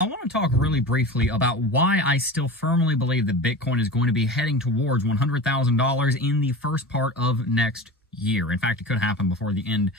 I want to talk really briefly about why I still firmly believe that Bitcoin is going to be heading towards $100,000 in the first part of next year. In fact, it could happen before the end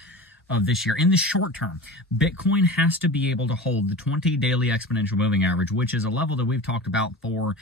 of this year. In the short term, Bitcoin has to be able to hold the 20 daily exponential moving average, which is a level that we've talked about for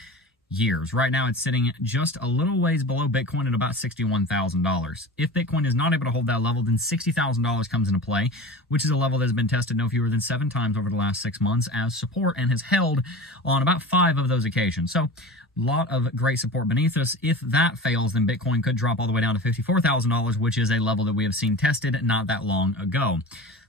years. Right now, it's sitting just a little ways below Bitcoin at about $61,000. If Bitcoin is not able to hold that level, then $60,000 comes into play, which is a level that has been tested no fewer than 7 times over the last 6 months as support and has held on about 5 of those occasions. So, a lot of great support beneath us. If that fails, then Bitcoin could drop all the way down to $54,000, which is a level that we have seen tested not that long ago.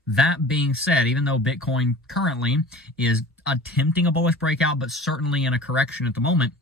That being said, even though Bitcoin currently is attempting a bullish breakout, but certainly in a correction at the moment,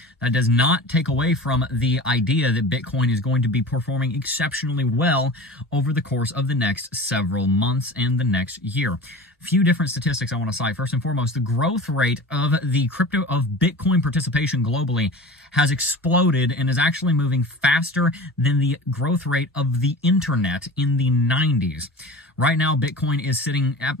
that does not take away from the idea that Bitcoin is going to be performing exceptionally well over the course of the next several months and the next year. Few different statistics I want to cite. First and foremost, the growth rate of Bitcoin participation globally has exploded and is actually moving faster than the growth rate of the internet in the 90s. Right now, Bitcoin is sitting at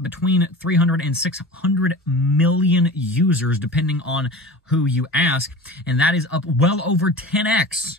between 300 and 600 million users, depending on who you ask, and that is up well over 10x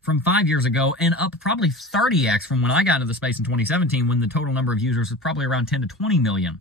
from 5 years ago, and up probably 30x from when I got into the space in 2017, when the total number of users was probably around 10 to 20 million.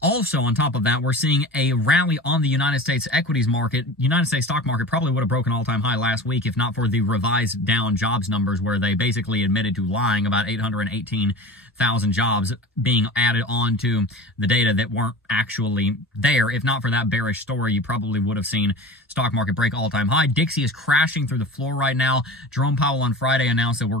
Also, on top of that, we're seeing a rally on the United States equities market. United States stock market probably would have broken all-time high last week if not for the revised down jobs numbers, where they basically admitted to lying about 818,000 jobs being added on to the data that weren't actually there. If not for that bearish story, you probably would have seen stock market break all-time high. Dixie is crashing through the floor right now. Jerome Powell on Friday announced that we're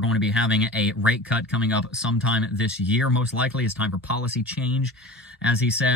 going to be having a rate cut coming up sometime this year. Most likely it's time for policy change, as he said.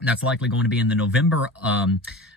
That's likely going to be in the November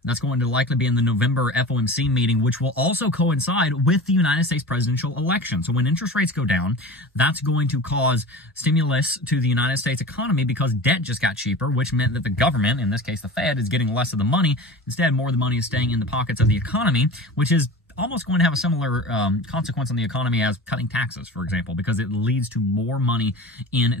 FOMC meeting, which will also coincide with the United States presidential election. So when interest rates go down, that's going to cause stimulus to the United States economy because debt just got cheaper, which meant that the government, in this case the Fed, is getting less of the money. Instead, more of the money is staying in the pockets of the economy, which is almost going to have a similar consequence on the economy as cutting taxes, for example, because it leads to more money in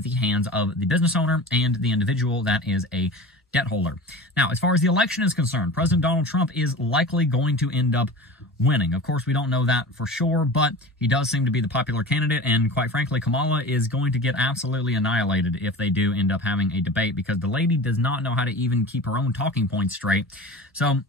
the hands of the business owner and the individual that is a debt holder. Now, as far as the election is concerned, President Donald Trump is likely going to end up winning. Of course, we don't know that for sure, but he does seem to be the popular candidate, and quite frankly, Kamala is going to get absolutely annihilated if they do end up having a debate, because the lady does not know how to even keep her own talking points straight. So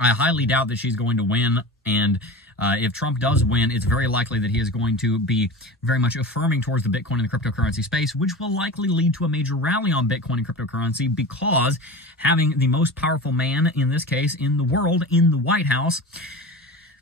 I highly doubt that she's going to win, and if Trump does win, it's very likely that he is going to be very much affirming towards the Bitcoin and the cryptocurrency space, which will likely lead to a major rally on Bitcoin and cryptocurrency, because having the most powerful man, in this case, in the world, in the White House,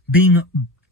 being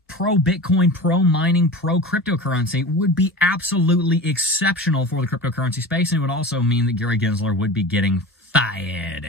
pro-Bitcoin, pro-mining, pro-cryptocurrency would be absolutely exceptional for the cryptocurrency space, and it would also mean that Gary Gensler would be getting fired.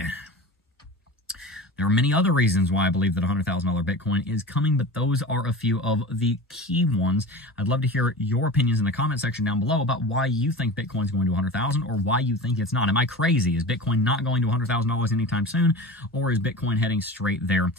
There are many other reasons why I believe that $100,000 Bitcoin is coming, but those are a few of the key ones. I'd love to hear your opinions in the comment section down below about why you think Bitcoin's going to $100,000 or why you think it's not. Am I crazy? Is Bitcoin not going to $100,000 anytime soon, or is Bitcoin heading straight there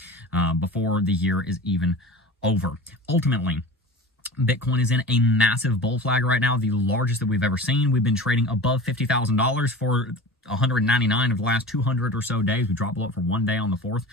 before the year is even over? Ultimately, Bitcoin is in a massive bull flag right now, the largest that we've ever seen. We've been trading above $50,000 for 199 of the last 200 or so days. We dropped below it for 1 day on the 4th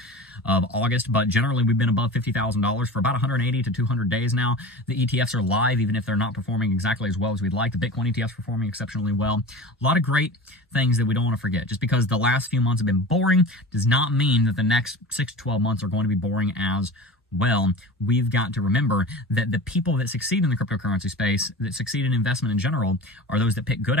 of August, but generally we've been above $50,000 for about 180 to 200 days now. The ETFs are live, even if they're not performing exactly as well as we'd like. The Bitcoin ETFs are performing exceptionally well. A lot of great things that we don't want to forget. Just because the last few months have been boring does not mean that the next 6 to 12 months are going to be boring as well. We've got to remember that the people that succeed in the cryptocurrency space, that succeed in investment in general, are those that pick good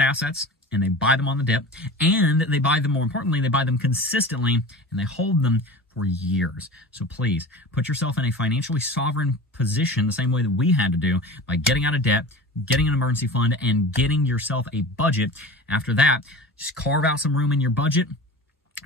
assets and they buy them on the dip, and they buy them, more importantly, they buy them consistently, and they hold them for years. So please, put yourself in a financially sovereign position the same way that we had to do by getting out of debt, getting an emergency fund, and getting yourself a budget. After that, just carve out some room in your budget.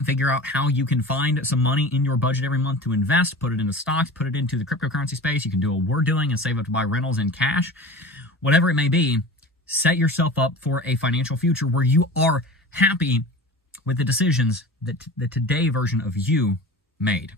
Figure out how you can find some money in your budget every month to invest, put it into stocks, put it into the cryptocurrency space. You can do what we're doing and save up to buy rentals in cash. Whatever it may be, set yourself up for a financial future where you are happy with the decisions that the today version of you made.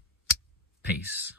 Peace.